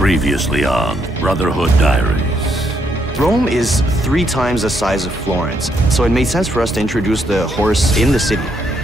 Previously on Brotherhood Diaries. Rome is 3 times the size of Florence, so it made sense for us to introduce the horse in the city.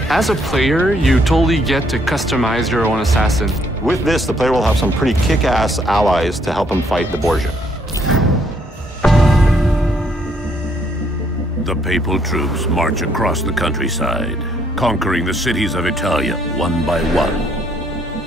As a player, you totally get to customize your own assassin. With this, the player will have some pretty kick-ass allies to help him fight the Borgia. The papal troops march across the countryside, conquering the cities of Italia one by one.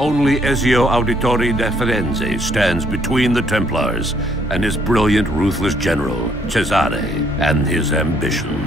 Only Ezio Auditore da Firenze stands between the Templars and his brilliant, ruthless general, Cesare, and his ambition.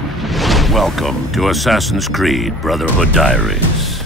Welcome to Assassin's Creed Brotherhood Diaries.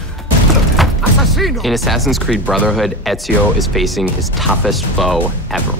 In Assassin's Creed Brotherhood, Ezio is facing his toughest foe ever.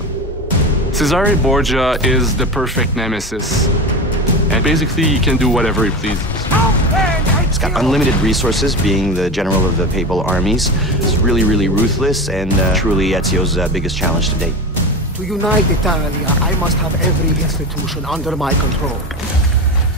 Cesare Borgia is the perfect nemesis. And basically, he can do whatever he pleases. He's got unlimited resources, being the general of the papal armies. He's really, really ruthless, and truly Ezio's biggest challenge to date. To unite Italia, I must have every institution under my control.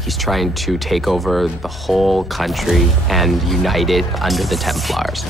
He's trying to take over the whole country and unite it under the Templars.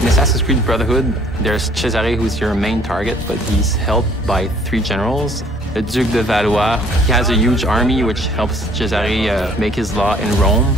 In Assassin's Creed Brotherhood, there's Cesare, who's your main target, but he's helped by 3 generals. The Duke de Valois, he has a huge army which helps Cesare make his law in Rome.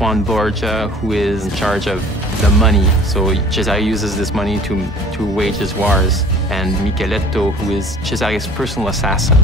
Juan Borgia, who is in charge of the money, so Cesare uses this money to wage his wars. And Micheletto, who is Cesare's personal assassin.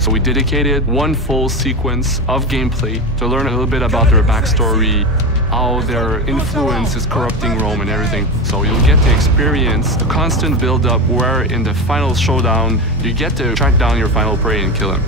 So we dedicated 1 full sequence of gameplay to learn a little bit about their backstory, how their influence is corrupting Rome and everything. So you'll get to experience the constant build-up where in the final showdown, you get to track down your final prey and kill him.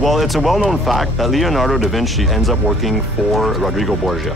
Well, it's a well-known fact that Leonardo da Vinci ends up working for Rodrigo Borgia.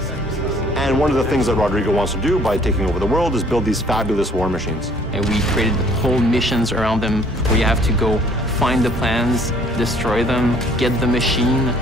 And one of the things that Rodrigo wants to do by taking over the world is build these fabulous war machines. And we created whole missions around them where you have to go find the plans, destroy them, get the machine.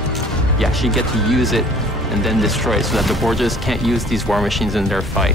You actually get to use it and then destroy it so that the Borgias can't use these war machines in their fight.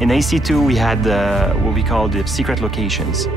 In AC2, we had what we call the secret locations.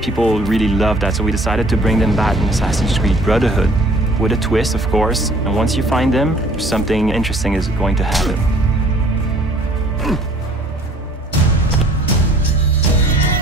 People really loved that, so we decided to bring them back in Assassin's Creed Brotherhood with a twist, of course. And once you find them, something interesting is going to happen.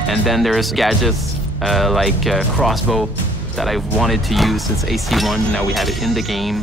And then there's gadgets like crossbow that I've wanted to use since AC1. Now we have it in the game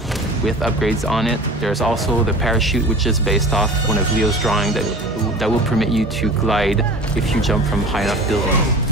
with upgrades on it. There's also the parachute, which is based off one of Leo's drawing that will permit you to glide if you jump from high enough buildings.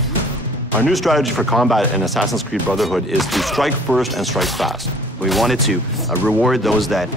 Our new strategy for combat in Assassin's Creed Brotherhood is to strike first and strike fast. We wanted to reward those that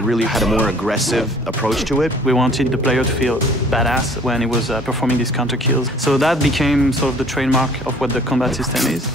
really had a more aggressive approach to it. We wanted the player to feel badass when he was performing these counter kills. So that became sort of the trademark of what the combat system is.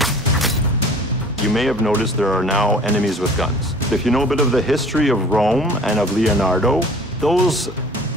You may have noticed there are now enemies with guns. If you know a bit of the history of Rome and of Leonardo, those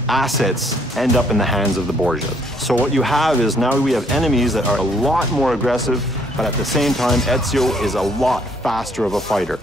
assets end up in the hands of the Borgias. So what you have is now we have enemies that are a lot more aggressive, but at the same time, Ezio is a lot faster of a fighter.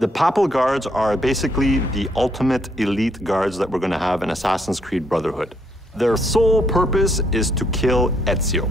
The Papal Guards are basically the ultimate elite guards that we're going to have in Assassin's Creed Brotherhood. Their sole purpose is to kill Ezio.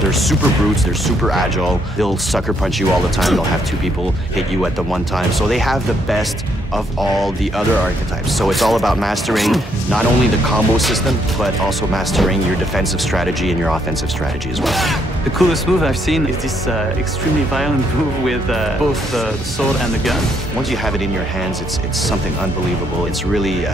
They're super brutes, they're super agile, they'll sucker punch you all the time, they'll have 2 people hit you at the one time. So they have the best of all the other archetypes. So it's all about mastering not only the combo system, but also mastering your defensive strategy and your offensive strategy as well. The coolest move I've seen is this extremely violent move with both the sword and the gun. Once you have it in your hands, it's something unbelievable. It's really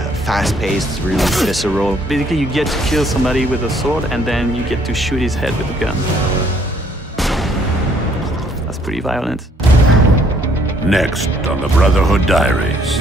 fast-paced, it's really visceral. Basically, you get to kill somebody with a sword, and then you get to shoot his head with a gun. That's pretty violent. Next on the Brotherhood Diaries.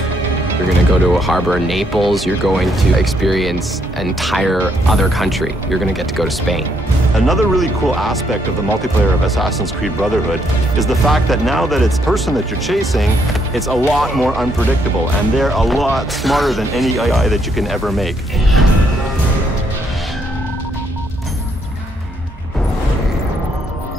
You're going to go to a harbor in Naples. You're going to experience an entire other country. You're going to get to go to Spain. Another really cool aspect of the multiplayer of Assassin's Creed Brotherhood is the fact that now that it's the person that you're chasing, it's a lot more unpredictable, and they're a lot smarter than any AI that you can ever make.